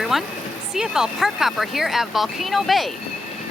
everyone, CFL Park Hopper here at Volcano Bay,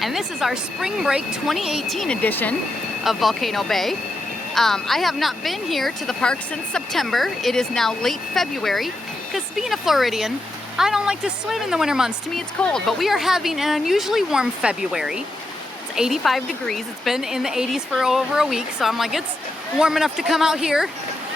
and this is our Spring Break 2018 edition of Volcano Bay. I have not been here to the park since September. It is now late February, because being a Floridian, I don't like to swim in the winter months. To me it's cold, but we are having an unusually warm February. It's 85 degrees. It's been in the 80s for over a week, so I'm like, it's warm enough to come out here.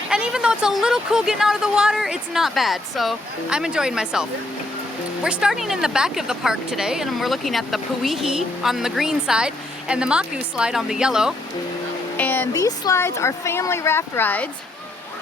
And even though it's a little cool getting out of the water, it's not bad, so I'm enjoying myself. We're starting in the back of the park today, and we're looking at the Puihi on the green side and the Maku slide on the yellow. And these slides are family raft rides.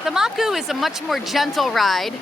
The Maku is a much more gentle ride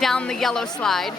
down the yellow slide.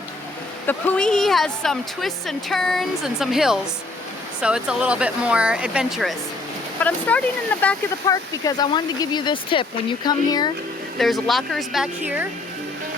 The Puihi has some twists and turns and some hills, so it's a little bit more adventurous. But I'm starting in the back of the park because I wanted to give you this tip. When you come here, there's lockers back here,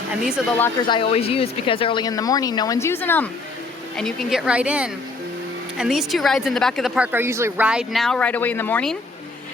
and these are the lockers I always use because early in the morning no one's using them, and you can get right in. And these two rides in the back of the park are usually ride now, right away in the morning.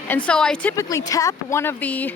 And so I typically tap one of the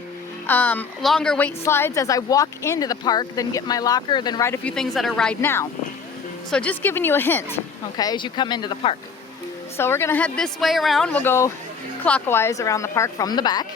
longer wait slides as I walk into the park, then get my locker, then ride a few things that are ride now. So just giving you a hint, okay, as you come into the park. So we're gonna head this way around. We'll go clockwise around the park from the back.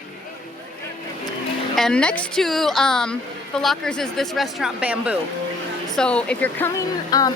And next to the lockers is this restaurant, Bamboo. So if you're coming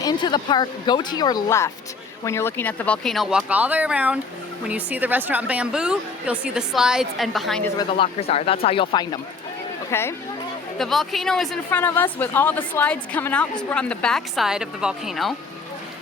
into the park, go to your left when you're looking at the volcano. Walk all the way around. When you see the restaurant Bamboo, you'll see the slides, and behind is where the lockers are. That's how you'll find them, okay? The volcano is in front of us with all the slides coming out because we're on the back side of the volcano.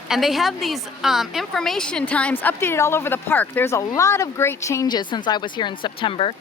And they have these information times updated all over the park. There's a lot of great changes since I was here in September.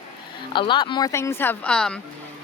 A lot more things have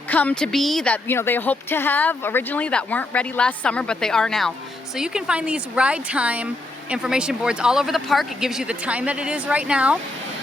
come to be that they hoped to have originally that weren't ready last summer, but they are now. So you can find these ride time information boards all over the park. It gives you the time that it is right now,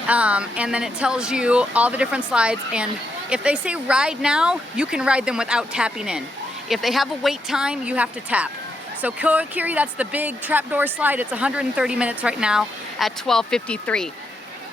and then it tells you all the different slides. And if they say ride now, you can ride them without tapping in. If they have a wait time, you have to tap. So Koikiri, that's the big trapdoor slide. It's 130 minutes right now at 12:53.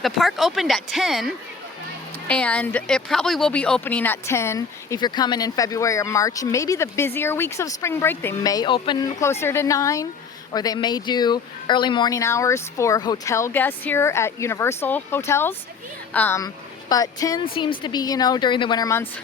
The park opened at 10, and it probably will be opening at 10 if you're coming in February or March. Maybe the busier weeks of spring break, they may open closer to 9, or they may do early morning hours for hotel guests here at Universal Hotels. But 10 seems to be, during the winter months,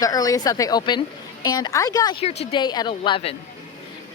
the earliest that they open. And I got here today at 11.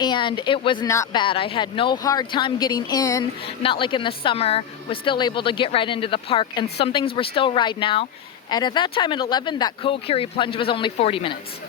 And it was not bad. I had no hard time getting in, not like in the summer, was still able to get right into the park, and some things were still ride now. And at that time at 11, that Koikiri plunge was only 40 minutes.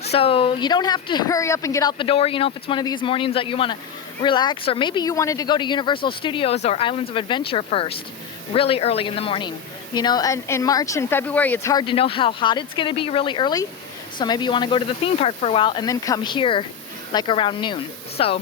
So you don't have to hurry up and get out the door, if it's one of these mornings that you want to relax, or maybe you wanted to go to Universal Studios or Islands of Adventure first, really early in the morning. And in March and February, it's hard to know how hot it's going to be really early. So maybe you want to go to the theme park for a while and then come here like around noon. So,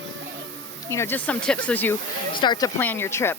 just some tips as you start to plan your trip.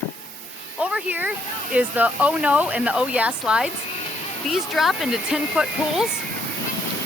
Over here is the Oh No and the Oh Yeah slides. These drop into 10-foot pools.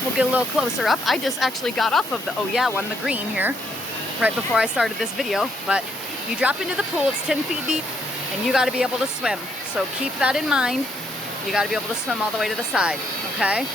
We'll get a little closer up. I just actually got off of the Oh Yeah one, the green here, right before I started this video. But you drop into the pool, it's 10 feet deep, and you gotta be able to swim. So keep that in mind. You gotta be able to swim all the way to the side, okay?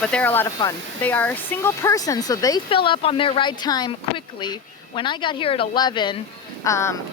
But they're a lot of fun. They are single person, so they fill up on their ride time quickly. When I got here at 11,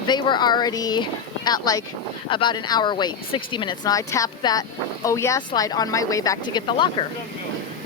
they were already at like about an hour wait, 60 minutes. Now I tapped that Oh Yeah slide on my way back to get the locker.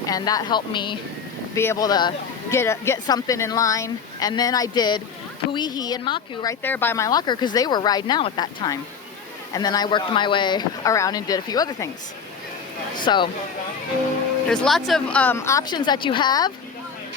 And that helped me be able to get something in line. And then I did Puihi and Maku right there by my locker because they were ride now at that time. And then I worked my way around and did a few other things. So there's lots of options that you have,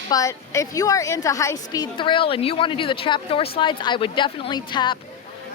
but if you are into high-speed thrill and you want to do the trapdoor slides, I would definitely tap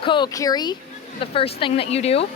Koikiri, the first thing that you do.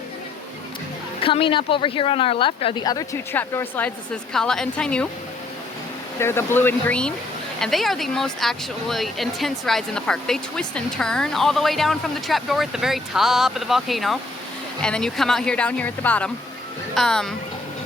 Coming up over here on our left are the other two trapdoor slides. This is Kala and Tainu. They're the blue and green, and they are the most actually intense rides in the park. They twist and turn all the way down from the trapdoor at the very top of the volcano, and then you come out here down here at the bottom.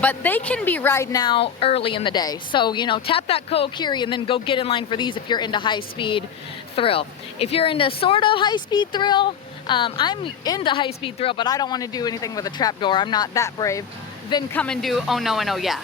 But they can be ride now early in the day. So, tap that Koikiri and then go get in line for these if you're into high-speed thrill. If you're into sort of high-speed thrill, I'm into high-speed thrill, but I don't want to do anything with a trapdoor. I'm not that brave. Then come and do Oh No and Oh Yeah.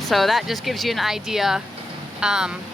So that just gives you an idea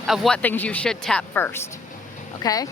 of what things you should tap first. Okay?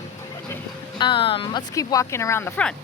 Let's keep walking around the front.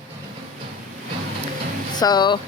So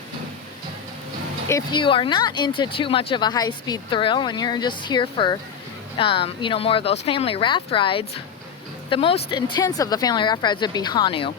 if you are not into too much of a high-speed thrill and you're just here for you know, more of those family raft rides, the most intense of the family raft rides would be Hanu,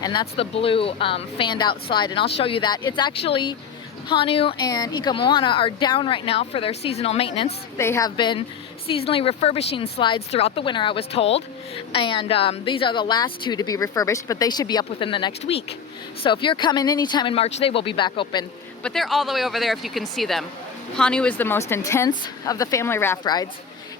and that's the blue fanned out slide, and I'll show you that. It's actually, Hanu and Ika Moana are down right now for their seasonal maintenance. They have been seasonally refurbishing slides throughout the winter, I was told, and these are the last two to be refurbished, but they should be up within the next week. So if you're coming anytime in March, they will be back open, but they're all the way over there if you can see them. Hanu is the most intense of the family raft rides,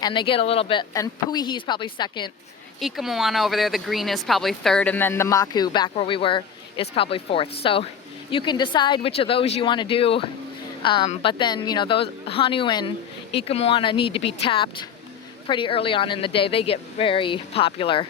and they get a little bit, and Puihi is probably second. Ika Moana over there, the green, is probably third, and then the Maku, back where we were, is probably fourth. So you can decide which of those you want to do, but then, you know, those Hanu and Ika Moana need to be tapped pretty early on in the day. They get very popular.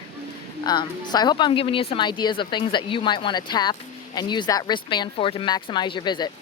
So I hope I'm giving you some ideas of things that you might want to tap and use that wristband for to maximize your visit.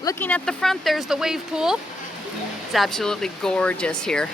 Looking at the front, there's the wave pool. It's absolutely gorgeous here.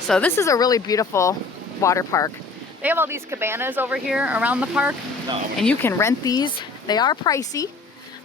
So this is a really beautiful water park. They have all these cabanas over here around the park, and you can rent these. They are pricey,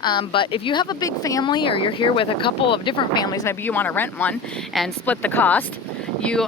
but if you have a big family or you're here with a couple of different families, maybe you want to rent one and split the cost, you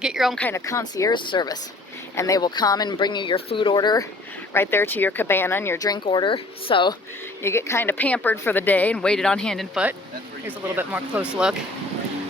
get your own kind of concierge service, and they will come and bring you your food order right there to your cabana and your drink order. So you get kind of pampered for the day and waited on hand and foot. Here's a little bit more close look.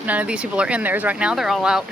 None of these people are in theirs right now. They're all out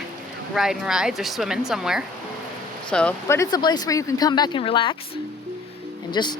riding rides or swimming somewhere. So, but it's a place where you can come back and relax and just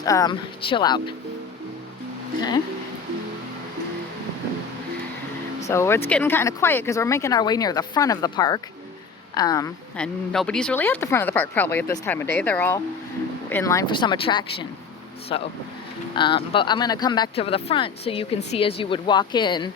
chill out. Okay. So it's getting kind of quiet because we're making our way near the front of the park. And nobody's really at the front of the park probably at this time of day. They're all in line for some attraction. So, but I'm gonna come back to the front so you can see as you would walk in,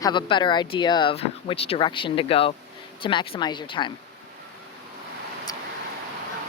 have a better idea of which direction to go to maximize your time.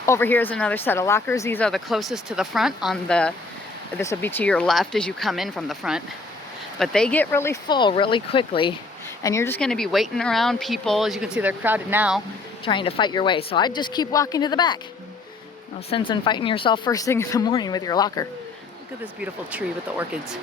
Over here is another set of lockers. These are the closest to the front on the, this would be to your left as you come in from the front. But they get really full really quickly, and you're just gonna be waiting around people. As you can see, they're crowded now, trying to fight your way. So I'd just keep walking to the back. No sense in fighting yourself first thing in the morning with your locker. Look at this beautiful tree with the orchids.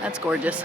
That's gorgeous.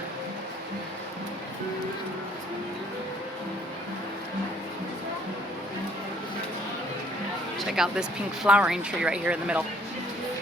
Check out this pink flowering tree right here in the middle.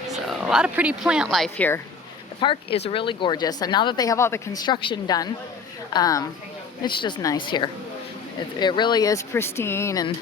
So a lot of pretty plant life here. The park is really gorgeous, and now that they have all the construction done, it's just nice here. It really is pristine and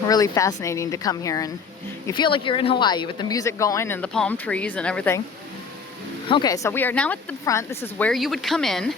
really fascinating to come here, and you feel like you're in Hawaii with the music going and the palm trees and everything. Okay, so we are now at the front. This is where you would come in.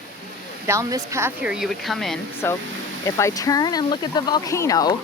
Down this path here you would come in. So if I turn and look at the volcano,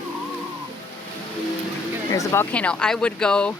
here's the volcano. I would go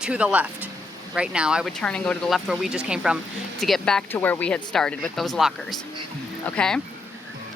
to the left right now. I would turn and go to the left where we just came from to get back to where we had started with those lockers. Okay?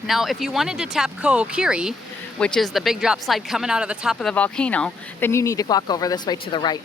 Now, if you wanted to tap Ko'okiri, which is the big drop slide coming out of the top of the volcano, then you need to walk over this way to the right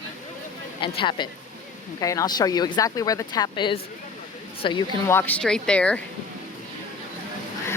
and tap it. Okay, and I'll show you exactly where the tap is so you can walk straight there.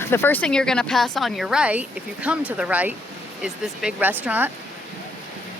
The first thing you're gonna pass on your right, if you come to the right, is this big restaurant.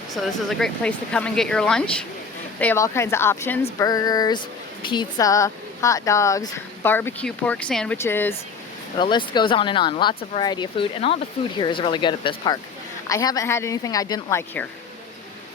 So this is a great place to come and get your lunch. They have all kinds of options: burgers, pizza, hot dogs, barbecue pork sandwiches. The list goes on and on. Lots of variety of food, and all the food here is really good at this park. I haven't had anything I didn't like here.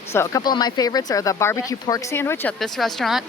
So a couple of my favorites are the barbecue pork sandwich at this restaurant.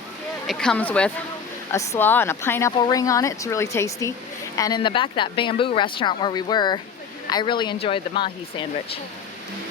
It comes with a slaw and a pineapple ring on it. It's really tasty. And in the back, that bamboo restaurant where we were, I really enjoyed the mahi sandwich.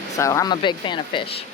So I'm a big fan of fish.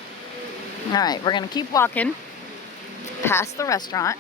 All right, we're gonna keep walking past the restaurant.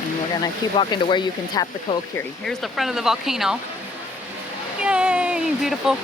And we're gonna keep walking to where you can tap the Ko'okiri. Here's the front of the volcano. Yay, beautiful.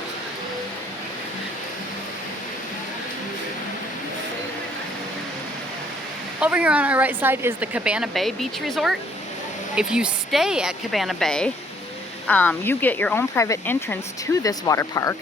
Over here on our right side is the Cabana Bay Beach Resort. If you stay at Cabana Bay, you get your own private entrance to this water park.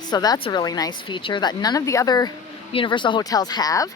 So that's a really nice feature that none of the other Universal hotels have.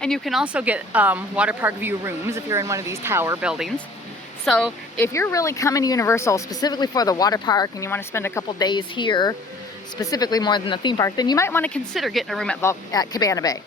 And you can also get water park view rooms if you're in one of these tower buildings. So if you're really coming to Universal specifically for the water park and you want to spend a couple days here specifically more than the theme park, then you might want to consider getting a room at Cabana Bay.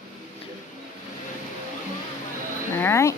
All right.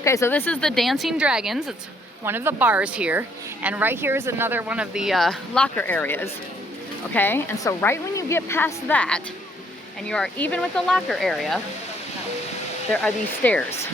Okay, so this is the Dancing Dragons. It's one of the bars here. And right here is another one of the locker areas. Okay, and so right when you get past that, and you are even with the locker area, there are these stairs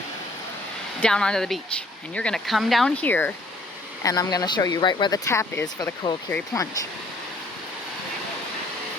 down onto the beach. And you're gonna come down here, and I'm gonna show you right where the tap is for the Ko'okiri plunge.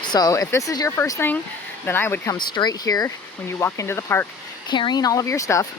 So if this is your first thing, then I would come straight here when you walk into the park, carrying all of your stuff.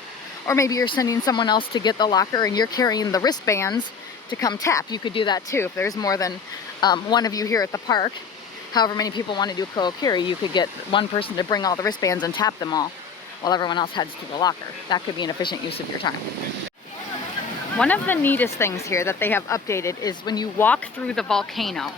Or maybe you're sending someone else to get the locker and you're carrying the wristbands to come tap. You could do that too. If there's more than one of you here at the park, however many people want to do Ko'okiri, you could get one person to bring all the wristbands and tap them all while everyone else heads to the locker. That could be an efficient use of your time. One of the neatest things here that they have updated is when you walk through the volcano.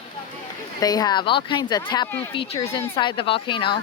They have all kinds of tapu features inside the volcano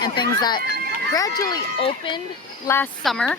and things that gradually opened last summer,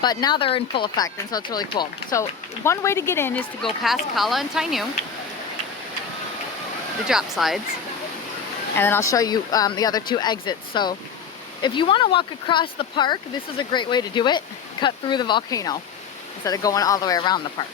but now they're in full effect, and so it's really cool. So one way to get in is to go past Kala and Tainu, the drop slides, and then I'll show you the other two exits. So if you want to walk across the park, this is a great way to do it. Cut through the volcano instead of going all the way around the park.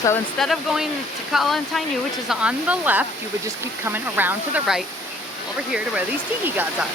So instead of going to Kala and Tainu, which is on the left, you would just keep coming around to the right, over here to where these tiki gods are.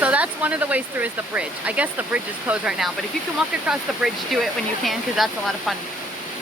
So that's one of the ways through is the bridge. I guess the bridge is closed right now, but if you can walk across the bridge, do it when you can, because that's a lot of fun.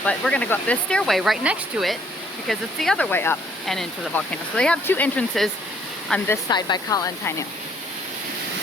But we're gonna go up this stairway right next to it, because it's the other way up and into the volcano. So they have two entrances on this side by Kala and Tainu.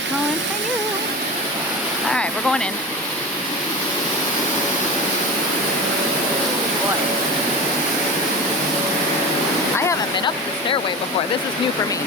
Kala and Tainu. All right, we're going in. Boy. I haven't been up the stairway before. This is new for me.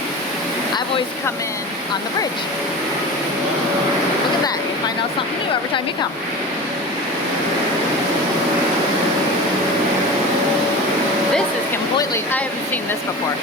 I've always come in on the bridge. Look at that. You find out something new every time you come. This is completely, I haven't seen this before.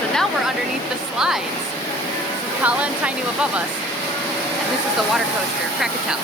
So now we're underneath the slides. This is Kala and Tainu above us. And this is the water coaster, Krakatau.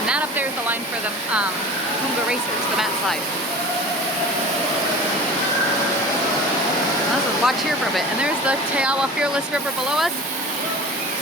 And that up there is the line for the Hunga racers, the mat slide. Let's watch here for a bit. And there's the Te Awa Fearless River below us.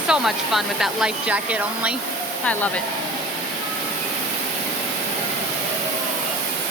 So much fun with that life jacket only. I love it.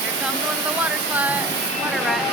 Here comes one of the water slide, water rat.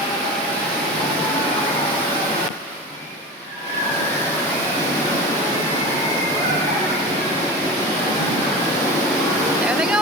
There they go.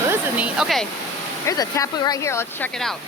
So this is neat. Okay, here's a tapu right here. Let's check it out.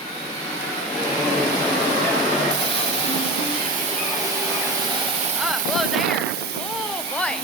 Blows air. Oh boy,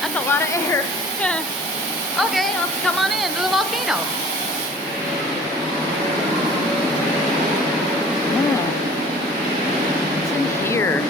that's a lot of air. Okay, let's come on in to the volcano. What's in here?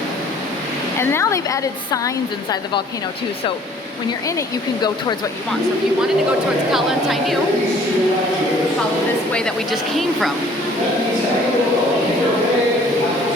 And now they've added signs inside the volcano too, so when you're in it, you can go towards what you want. So if you wanted to go towards Kala and Tainu, follow this way that we just came from.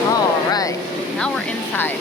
All right, now we're inside.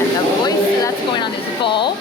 And the voice that's going on is Vol, the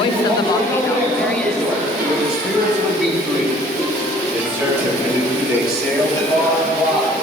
voice of the volcano. There he is. With the spirits of the free, in search of food, they sailed far and wide.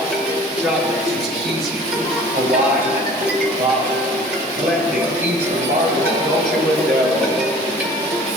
Travelers to Tahiti, Hawaii, Bali, blending each remarkable culture with their own.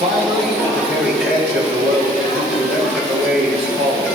Finally, at the very edge of the world, remember the waves fall.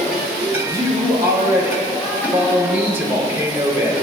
You are ready. Follow me to Volcano Bay.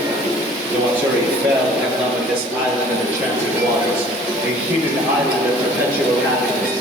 The Waturi fell and loved this island of enchanted waters, a hidden island of perpetual happiness.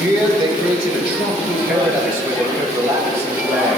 Here they created a tropical paradise where they could relax and play.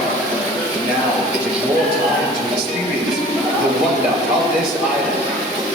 Now it is your time to experience the wonder of this island,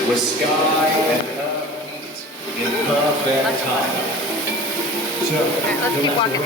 where sky and earth meet in perfect time. Alright, let's keep walking.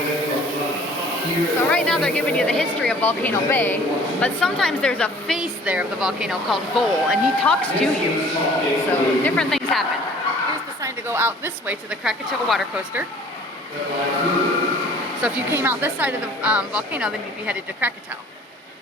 So right now they're giving you the history of Volcano Bay, but sometimes there's a face there of the volcano called Vol, and he talks to you. So different things happen. Here's the sign to go out this way to the Krakatoa water coaster. So if you came out this side of the volcano, then you'd be headed to Krakatau,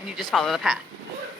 and you just follow the path.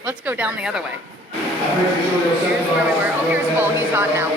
Let's go down the other way. Here's where we were. Oh, here's Vol. He's gone now.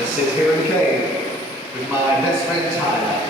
Just sit here in the cave with my best friend Tyler.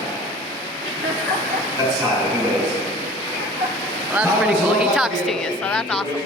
That's Tyler, he is. Well, that's pretty cool. He talks to you, so that's awesome.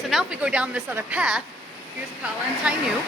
So now if we go down this other path, here's Kala and Tainu.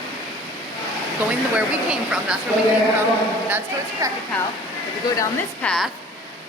Going where we came from, that's where we came from. That's towards Krakatau. If we go down this path,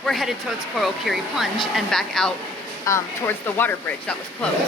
we're headed towards Krakatau Plunge and back out towards the water bridge that was closed. Go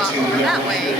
out over that way,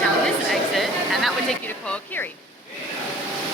down this exit, and that would take you to Krakatau.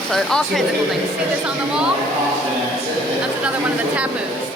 So all kinds of cool things. See this on the wall? That's another one of the tapus.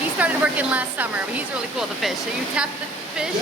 He started working last summer, but he's really cool with the fish. So you tap the fish,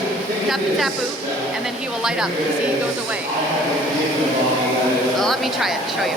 tap the tapu, and then he will light up. You see, he goes away. So let me try it, show you.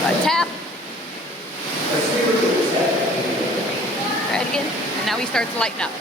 So I tap. Try it again, and now he starts lighting up.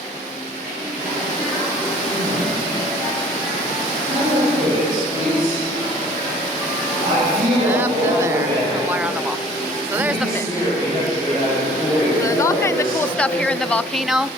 Up to there, the wire on the wall. So there's the fish. So there's all kinds of cool stuff here in the volcano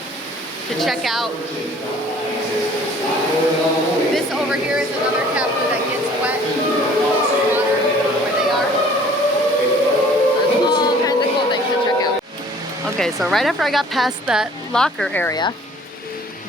to check out. This over here is another tapu that gets wet water where they are. So there's all kinds of cool things to check out. Okay, so right after I got past that locker area,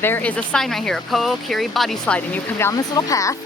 there is a sign right here, Krakatau body slide, and you come down this little path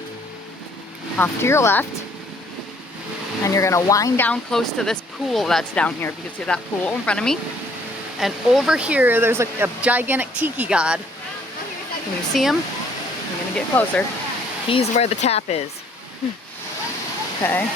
off to your left. And you're gonna wind down close to this pool that's down here. If you can see that pool in front of me. And over here, there's like a gigantic tiki god. Can you see him? I'm gonna get closer. He's where the tap is. Okay.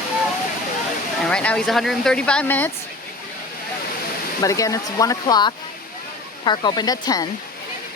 And right now he's 135 minutes. But again, it's 1 o'clock. Park opened at 10.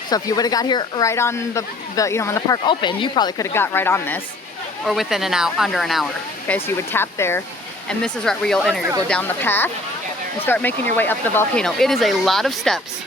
So if you would have got here right on the when the park opened, you probably could have got right on this. Or within an hour, under an hour. Okay, so you would tap there, and this is right where you'll enter. You'll go down the path and start making your way up the volcano. It is a lot of steps,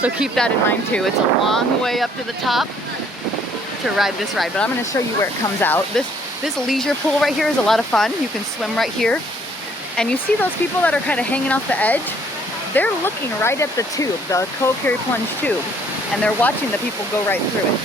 so keep that in mind too. It's a long way up to the top to ride this ride, but I'm gonna show you where it comes out. This leisure pool right here is a lot of fun. You can swim right here, and you see those people that are kind of hanging off the edge? They're looking right at the tube, the Krakatau Plunge tube, and they're watching the people go right through it.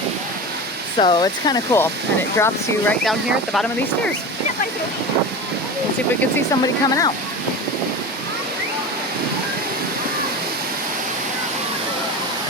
So it's kind of cool, and it drops you right down here at the bottom of these stairs. Let's see if we can see somebody coming out.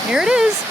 Here it is.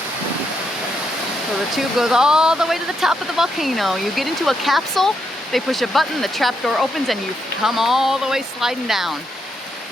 So the tube goes all the way to the top of the volcano. You get into a capsule, they push a button, the trap door opens, and you come all the way sliding down.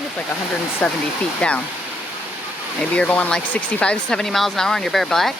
It's like 170 feet down. Maybe you're going like 65, 70 miles an hour on your bare back.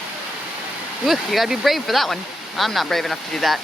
Ooh, you gotta be brave for that one. I'm not brave enough to do that.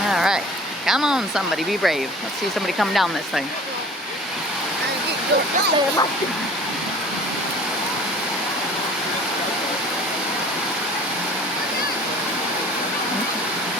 All right, come on, somebody, be brave. Let's see somebody come down this thing.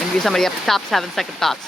Maybe somebody up the top's having second thoughts.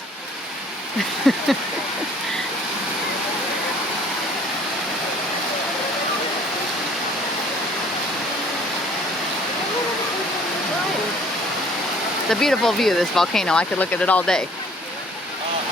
It's a beautiful view, this volcano. I could look at it all day.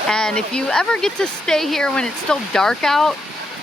And if you ever get to stay here when it's still dark out,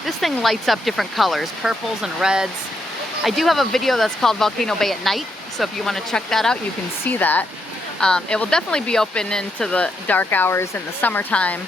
this thing lights up different colors, purples and reds. I do have a video that's called Volcano Bay at Night, so if you want to check that out, you can see that. It will definitely be open into the dark hours in the summertime.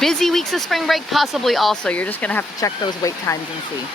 Busy weeks of spring break, possibly also. You're just going to have to check those wait times and see.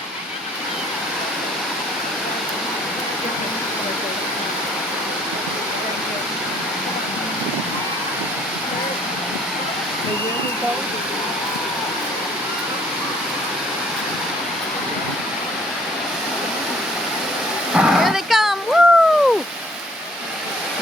Here they come, woo!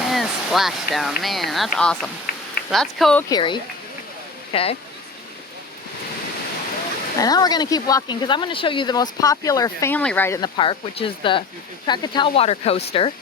And splashdown, man, that's awesome. So that's Krakatau, okay? And now we're gonna keep walking because I'm gonna show you the most popular family ride in the park, which is the Krakatau water coaster.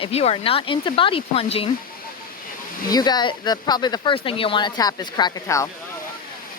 If you are not into body plunging, probably the first thing you'll want to tap is Krakatau.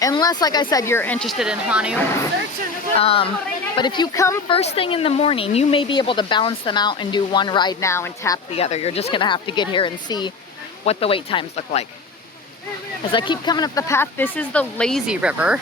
Unless, like I said, you're interested in Hanu. But if you come first thing in the morning, you may be able to balance them out and do one ride now and tap the other. You're just gonna have to get here and see what the wait times look like. As I keep coming up the path, this is the lazy river,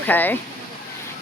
okay?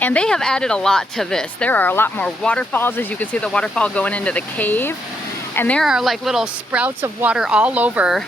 And they have added a lot to this. There are a lot more waterfalls, as you can see the waterfall going into the cave. And there are like little sprouts of water all over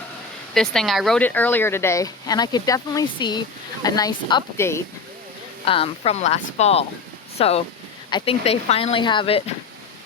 this thing. I rode it earlier today, and I could definitely see a nice update from last fall. So I think they finally have it,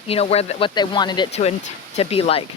you know, where what they wanted it to be like,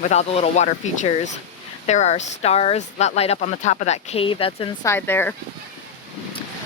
with all the little water features. There are stars that light up on the top of that cave that's inside there.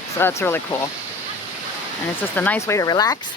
So that's really cool. And it's just a nice way to relax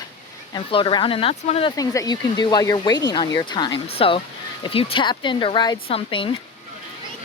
and float around. And that's one of the things that you can do while you're waiting on your time. So if you tapped in to ride something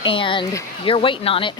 and you're waiting on it,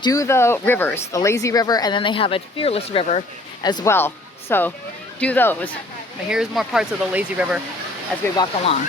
do the rivers, the lazy river, and then they have a fearless river as well. So do those. But here's more parts of the lazy river as we walk along.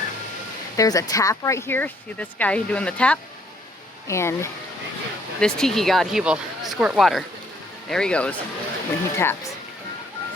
There's a tap right here. See this guy doing the tap? And this tiki god, he will squirt water. There he goes when he taps.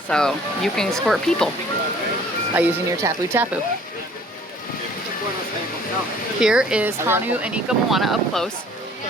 So you can squirt people by using your tapu tapu. Here is Hanu and Ika Moana up close.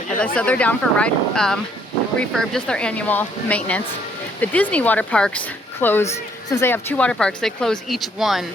As I said, they're down for ride refurb, just their annual maintenance. The Disney water parks close, since they have 2 water parks, they close each one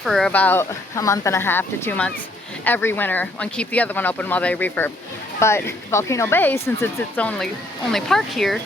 for about a month and a half to 2 months every winter and keep the other one open while they refurb. But Volcano Bay, since it's its only park here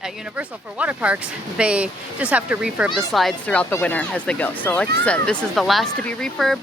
at Universal for water parks, they just have to refurb the slides throughout the winter as they go. So like I said, this is the last to be refurbed,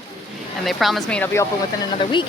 and they promised me it'll be open within another week.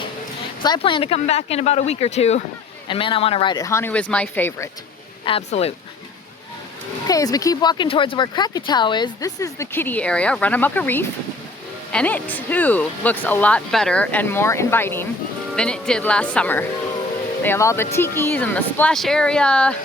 So I plan to come back in about a week or 2, and man, I want to ride it. Hanu is my favorite. Absolute. Okay, as we keep walking towards where Krakatau is, this is the kiddie area, Runamukka Reef. And it too looks a lot better and more inviting than it did last summer. They have all the tikis and the splash area.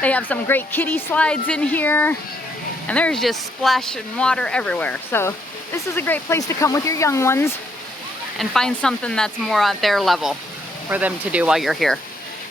They have some great kiddie slides in here. And there's just splashing water everywhere. So this is a great place to come with your young ones and find something that's more on their level for them to do while you're here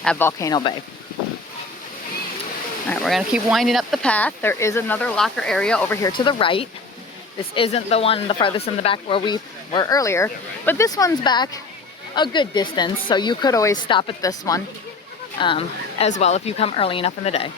at Volcano Bay. All right, we're gonna keep winding up the path. There is another locker area over here to the right. This isn't the one the farthest in the back where we were earlier, but this one's back a good distance, so you could always stop at this one as well if you come early enough in the day.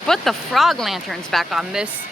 Put the frog lanterns back on this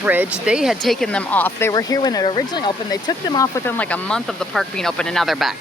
bridge. They had taken them off. They were here when it originally opened. They took them off within like a month of the park being open, and now they're back.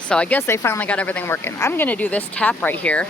So I guess they finally got everything working. I'm gonna do this tap right here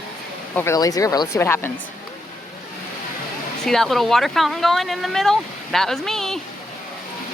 over the lazy river. Let's see what happens. See that little water fountain going in the middle? That was me.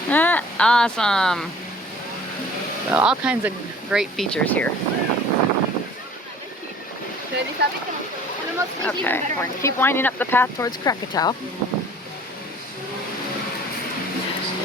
Awesome. So all kinds of great features here. Okay, we're gonna keep winding up the path towards Krakatau.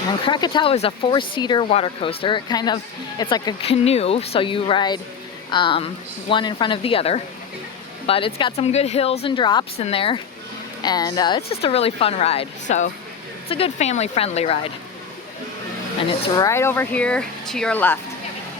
And Krakatau is a 4-seater water coaster. It's like a canoe, so you ride one in front of the other. But it's got some good hills and drops in there. And it's just a really fun ride. So it's a good family-friendly ride. And it's right over here to your left.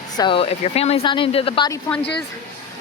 So if your family's not into the body plunges,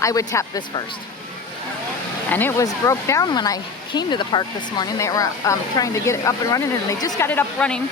I would tap this first. And it was broke down when I came to the park this morning. They were trying to get it up and running, and they just got it up running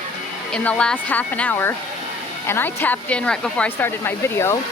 in the last half an hour. And I tapped in right before I started my video,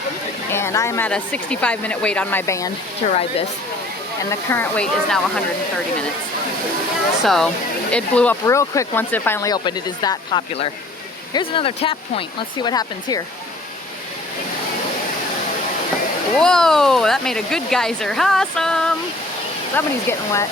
and I'm at a 65-minute wait on my band to ride this. And the current wait is now 130 minutes. So it blew up real quick once it finally opened. It is that popular. Here's another tap point. Let's see what happens here. Whoa, that made a good geyser. Awesome. Somebody's getting wet.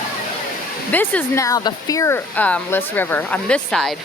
This is now the fearless river on this side.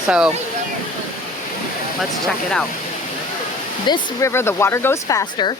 So let's check it out. This river, the water goes faster.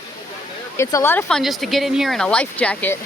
It's a lot of fun just to get in here in a life jacket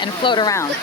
and float around.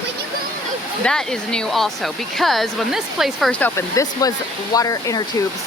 That is new also, because when this place first opened, this was water inner tubes,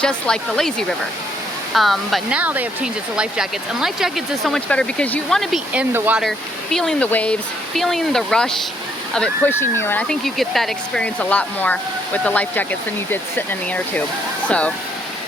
just like the lazy river. But now they have changed it to life jackets, and life jackets is so much better because you want to be in the water, feeling the waves, feeling the rush of it pushing you, and I think you get that experience a lot more with the life jackets than you did sitting in the inner tube. So,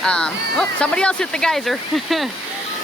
oh, somebody else hit the geyser.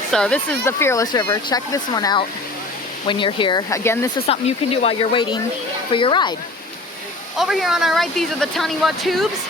So this is the Fearless River. Check this one out when you're here. Again, this is something you can do while you're waiting for your ride. Over here on our right, these are the Taniwa tubes.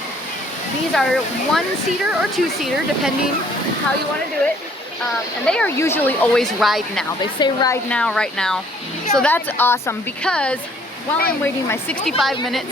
These are 1-seater or 2-seater, depending how you want to do it. And they are usually always ride now. They say ride now, right now. So that's awesome, because while I'm waiting my 65 minutes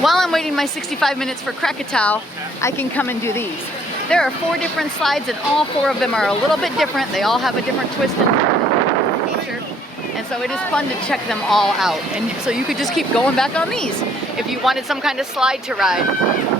While I'm waiting my 65 minutes for Krakatau, I can come and do these. There are 4 different slides and all 4 of them are a little bit different. They all have a different twist and feature. And so it is fun to check them all out. And so you could just keep going back on these if you wanted some kind of slide to ride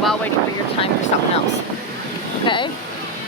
while waiting for your time for something else. Okay?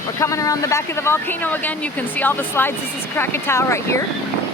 We're coming around the back of the volcano again. You can see all the slides. This is Krakatau right here.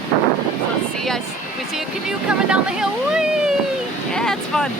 So let's see, we see a canoe coming down the hill. Whee! Yeah, it's fun.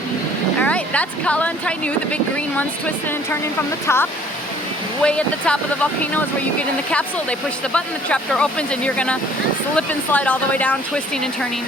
All right, that's Krakatau, the big green ones twisting and turning from the top. Way at the top of the volcano is where you get in the capsule. They push the button, the trapdoor opens, and you're gonna slip and slide all the way down, twisting and turning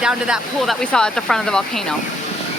down to that pool that we saw at the front of the volcano.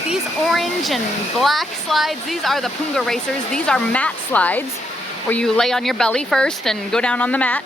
These orange and black slides, these are the Punga racers. These are mat slides where you lay on your belly first and go down on the mat.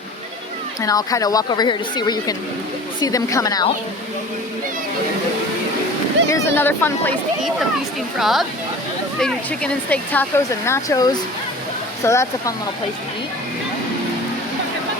And I'll kind of walk over here to see where you can see them coming out. Here's another fun place to eat, the Feasting Frog. They do chicken and steak tacos and nachos. So that's a fun little place to eat.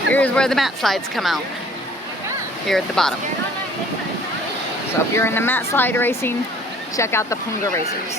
Here's where the mat slides come out, here at the bottom. So if you're into mat slide racing, check out the Punga racers.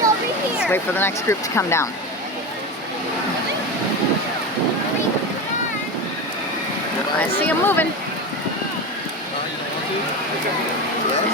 Let's wait for the next group to come down. I see them moving.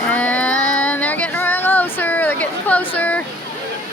And they're getting closer, they're getting closer.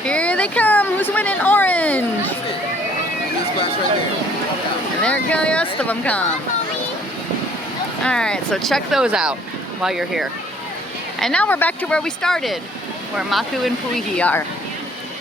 Here they come. Who's winning? Orange. And there go the rest of them come. All right, so check those out while you're here. And now we're back to where we started, where Maku and Puihi are.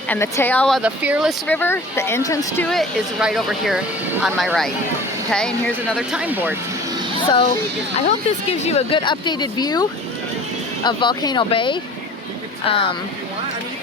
And the Teawa, the Fearless River, the entrance to it is right over here on my right. Okay, and here's another time board. So I hope this gives you a good updated view of Volcano Bay.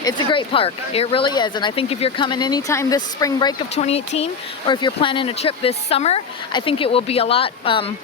It's a great park, it really is, and I think if you're coming anytime this spring break of 2018, or if you're planning a trip this summer, I think it will be a lot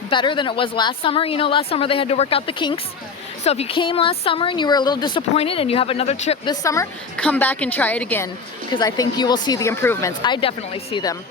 better than it was last summer. You know, last summer they had to work out the kinks. So if you came last summer and you were a little disappointed and you have another trip this summer, come back and try it again, because I think you will see the improvements. I definitely see them.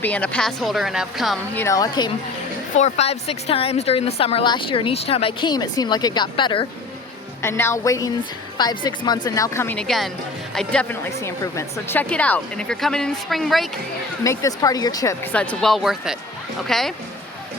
Being a pass holder, and I've come, you know, I came 4, 5, 6 times during the summer last year, and each time I came it seemed like it got better. And now waiting 5, 6 months and now coming again, I definitely see improvements. So check it out. And if you're coming in spring break, make this part of your trip, because it's well worth it, okay?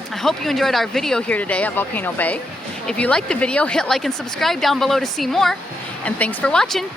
I hope you enjoyed our video here today at Volcano Bay. If you liked the video, hit like and subscribe down below to see more. And thanks for watching.